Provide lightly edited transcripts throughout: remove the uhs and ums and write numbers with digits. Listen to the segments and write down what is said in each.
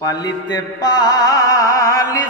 পালিতে পালিসলাই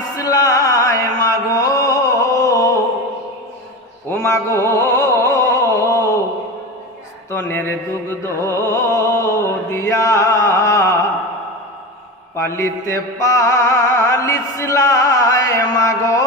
মাগো, ও মাগো স্তনের দুগ্ধ দিয়া, পালিতে পালিসলাই মাগো,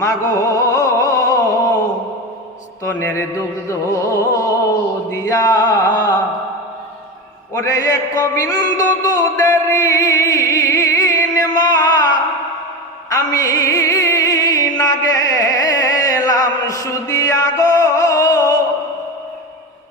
মাগো স্তনের দুগ্ধ দিয়া। ওরে এক বিন্দু দুধের ঋণ মা আমি না গেলাম সুদিয়া গো,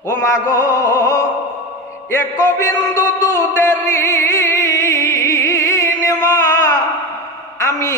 ও মাগো এক বিন্দু দুধের ঋণ মা আমি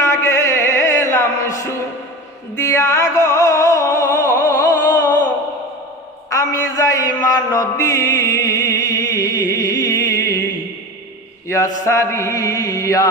না গেলাম সুদিয়া গো। আমি যাই মা নদী সারিয়া